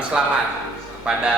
mengucapkan selamat pada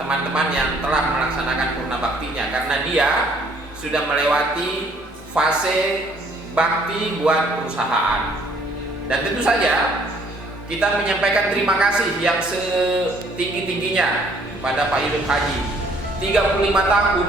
teman-teman yang telah melaksanakan purna baktinya, karena dia sudah melewati fase bakti buat perusahaan. Dan tentu saja kita menyampaikan terima kasih yang setinggi-tingginya kepada Pak Idul Haji. 35 tahun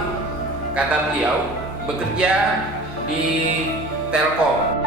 kata beliau bekerja di Telkom.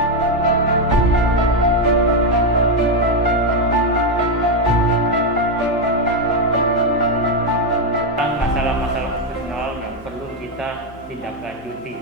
Masalah-masalah profesional yang perlu kita tindak lanjuti.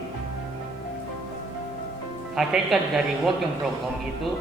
Hakikat dari working from home itu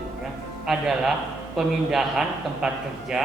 adalah pemindahan tempat kerja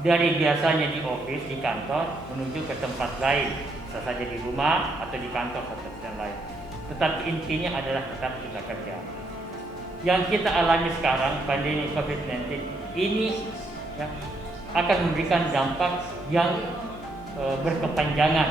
dari biasanya di office, di kantor, menuju ke tempat lain, bisa saja di rumah atau di kantor atau tempat lain. Tetapi intinya adalah tetap kita kerja. Yang kita alami sekarang, pandemi COVID-19 ini akan memberikan dampak yang berkepanjangan.